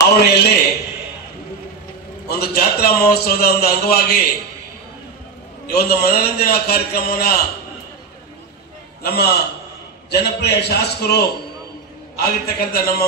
ಚುನಾವಣೆಯಲ್ಲಿ ಒಂದು ಜಾತ್ರಾ ಮಹೋತ್ಸವದ ಒಂದು ಅಂಗವಾಗಿ ಈ ಒಂದು ಮನರಂಜನಾ ಕಾರ್ಯಕ್ರಮವನ್ನ ನಮ್ಮ ಜನಪ್ರಿಯ ಶಾಸಕರು ಆಗಿರ್ತಕ್ಕಂಥ ನಮ್ಮ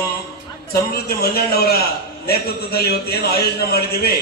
ಸಮೃದ್ಧಿ ಮಂಜಣ್ಣವರ ನೇತೃತ್ವದಲ್ಲಿ ಇವತ್ತು ಏನು ಆಯೋಜನೆ ಮಾಡಿದ್ದೀವಿ.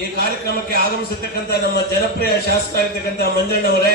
ಈ ಕಾರ್ಯಕ್ರಮಕ್ಕೆ ಆಗಮಿಸಿರ್ತಕ್ಕಂಥ ನಮ್ಮ ಜನಪ್ರಿಯ ಶಾಸಕರಾಗಿರ್ತಕ್ಕಂಥ ಮಂಜಣ್ಣವರೇ,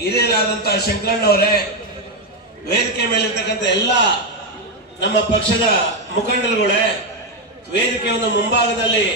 ಹಿರಿಯರಾದಂತಹ ಶಂಕರಣ್ಣವರೇ, ವೇದಿಕೆ ಮೇಲಿರ್ತಕ್ಕಂಥ ಎಲ್ಲ ನಮ್ಮ ಪಕ್ಷದ ಮುಖಂಡರುಗಳೇ, ವೇದಿಕೆ ಒಂದು ಮುಂಭಾಗದಲ್ಲಿ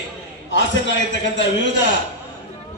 ಆಸಕ್ತರಾಗಿರ್ತಕ್ಕಂಥ ವಿವಿಧ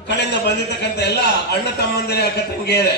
ಕಡೆಯಿಂದ ಬಂದಿರತಕ್ಕಂಥ ಎಲ್ಲ ಅಣ್ಣ ತಮ್ಮಂದಿರೇ, ಅಕ್ಕ ತಂಗಿಯರೇ,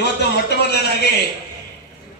ಇವತ್ತು ಮೊಟ್ಟ ಮೊದಲನೇದಾಗಿ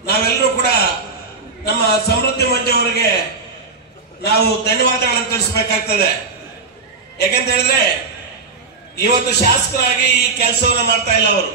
ನಾವೆಲ್ಲರೂ ಕೂಡ ನಮ್ಮ ಸಮೃದ್ಧಿ ಮಂಜು ಅವರಿಗೆ ನಾವು ಧನ್ಯವಾದಗಳನ್ನು ತಿಳಿಸಬೇಕಾಗ್ತದೆ. ಯಾಕೆಂತ ಹೇಳಿದ್ರೆ ಇವತ್ತು ಶಾಸಕರಾಗಿ ಈ ಕೆಲಸವನ್ನ ಮಾಡ್ತಾ ಇಲ್ಲ. ಅವರು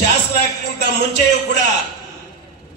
ಶಾಸಕರಾಗಕ್ಕಿಂತ ಮುಂಚೆಯೂ ಕೂಡ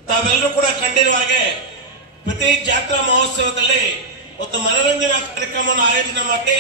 ತಾವೆಲ್ಲರೂ ಕೂಡ ಕಂಡಿರುವ ಹಾಗೆ ಪ್ರತಿ ಜಾತ್ರಾ ಮಹೋತ್ಸವದಲ್ಲಿ ಒಂದು ಮನರಂಜನಾ ಕಾರ್ಯಕ್ರಮವನ್ನು ಆಯೋಜನೆ ಮಾಡಿ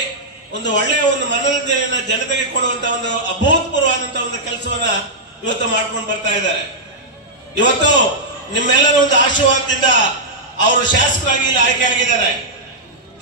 ಒಂದು ಒಳ್ಳೆಯ ಒಂದು ಮನರಂಜನೆಯನ್ನು ಜನತೆಗೆ ಕೊಡುವಂತ ಒಂದು ಅಭೂತಪೂರ್ವವಾದಂತಹ ಒಂದು ಕೆಲಸವನ್ನ ಇವತ್ತು ಮಾಡ್ಕೊಂಡು ಬರ್ತಾ ಇದ್ದಾರೆ. ಇವತ್ತು ನಿಮ್ಮೆಲ್ಲರ ಒಂದು ಆಶೀರ್ವಾದದಿಂದ ಅವರು ಶಾಸಕರಾಗಿ ಇಲ್ಲಿ ಆಯ್ಕೆ ಆಗಿದ್ದಾರೆ.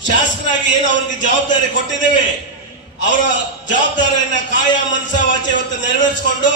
ಶಾಸಕರಾಗಿ ಏನು ಅವರಿಗೆ ಜವಾಬ್ದಾರಿ ಕೊಟ್ಟಿದ್ದೇವೆ, ಅವರ ಜವಾಬ್ದಾರಿಯನ್ನ ಕಾಯ ಮನಸ ವಾಚೆ ಇವತ್ತು ನೆರವೇರಿಸಿಕೊಂಡು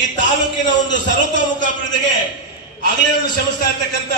ಈ ತಾಲೂಕಿನ ಒಂದು ಸರ್ವತೋಮುಖ ಅಭಿವೃದ್ಧಿಗೆ ಆಗಲೇ ಒಂದು ಶ್ರಮಿಸ್ತಾ ಇರ್ತಕ್ಕಂಥ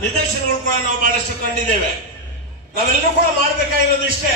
ನಿದರ್ಶನಗಳು ಕೂಡ ನಾವು ಬಹಳಷ್ಟು ಕಂಡಿದ್ದೇವೆ. ನಾವೆಲ್ಲರೂ ಕೂಡ ಮಾಡಬೇಕಾಗಿರೋದು ಇಷ್ಟೇ,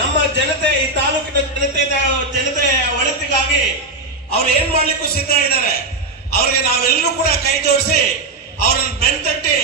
ನಮ್ಮ ಜನತೆ, ಈ ತಾಲೂಕಿನ ಜನತೆಯ ಒಳಿತಿಗಾಗಿ ಅವ್ರು ಏನ್ ಮಾಡ್ಲಿಕ್ಕೂ ಸಿದ್ಧ ಇದ್ದಾರೆ. ಅವ್ರಿಗೆ ನಾವೆಲ್ಲರೂ ಕೂಡ ಕೈ ಜೋಡಿಸಿ ಅವರನ್ನು ಬೆನ್ತಟ್ಟಿ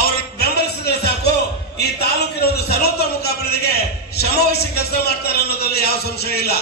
ಅವರನ್ನು ಬೆಂಬಲಿಸಿದ್ರೆ ಸಾಕು, ಈ ತಾಲೂಕಿನ ಒಂದು ಸರ್ವತೋಮುಖ ಅಭಿವೃದ್ಧಿಗೆ ಶ್ರಮವಹಿಸಿ ಕೆಲಸ ಮಾಡ್ತಾರೆ ಅನ್ನೋದ್ರಲ್ಲಿ ಯಾವ ಸಂಶಯ ಇಲ್ಲ.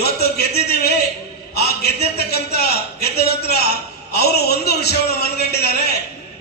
ಇವತ್ತು ಗೆದ್ದಿದ್ದೀವಿ. ಆ ಗೆದ್ದ ನಂತರ ಅವರು ಒಂದು ವಿಷಯವನ್ನು ಮನಗಂಡಿದ್ದಾರೆ.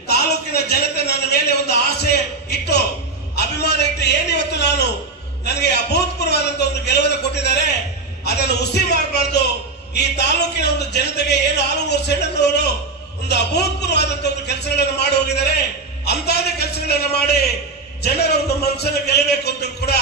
ತಾಲೂಕಿನ ಜನತೆ ನನ್ನ ಮೇಲೆ ಒಂದು ಆಸೆ ಇಟ್ಟು, ಅಭಿಮಾನ ಇಟ್ಟು, ಏನಿವತ್ತು ನನಗೆ ಅಭೂತಪೂರ್ವವಾದಂತಹ ಒಂದು ಗೆಲುವನ್ನು ಕೊಟ್ಟಿದ್ದಾರೆ, ಅದನ್ನು ಹುಸಿ ಮಾಡಬಾರ್ದು. ಈ ತಾಲೂಕಿನ ಒಂದು ಜನತೆಗೆ ಏನು ಆಲೂರು ಸೆಣ್ಣನವರು ಒಂದು ಅಭೂತಪೂರ್ವವಾದಂತಹ ಒಂದು ಕೆಲಸಗಳನ್ನು ಮಾಡಿ ಹೋಗಿದ್ದಾರೆ. ಅಂತಹದೇ ಕೆಲಸಗಳನ್ನು ಮಾಡಿ ಜನರ ಒಂದು ಮನಸ್ಸನ್ನು ಗೆಲ್ಲಬೇಕು ಅಂತ ಕೂಡ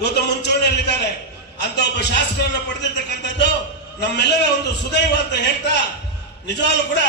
ಇವತ್ತು ಮುಂಚೂಣಿಯಲ್ಲಿದ್ದಾರೆ. ಅಂತ ಒಬ್ಬ ಶಾಸಕರನ್ನ ಪಡೆದಿರ್ತಕ್ಕಂಥದ್ದು ನಮ್ಮೆಲ್ಲರ ಒಂದು ಸುದೈವ ಅಂತ ಹೇಳ್ತಾ, ನಿಜವಾಗ್ಲೂ ಕೂಡ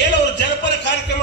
ಏನವರು ಜನಪರ ಕಾರ್ಯಕ್ರಮ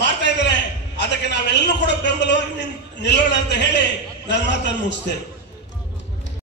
ಮಾಡ್ತಾ ಇದ್ದಾರೆ, ಅದಕ್ಕೆ ನಾವೆಲ್ಲರೂ ಕೂಡ ಬೆಂಬಲವಾಗಿ ನಿಲ್ಲೋಣ ಅಂತ ಹೇಳಿ ನನ್ನ ಮಾತನ್ನು ಮುಗಿಸ್ತೇನೆ.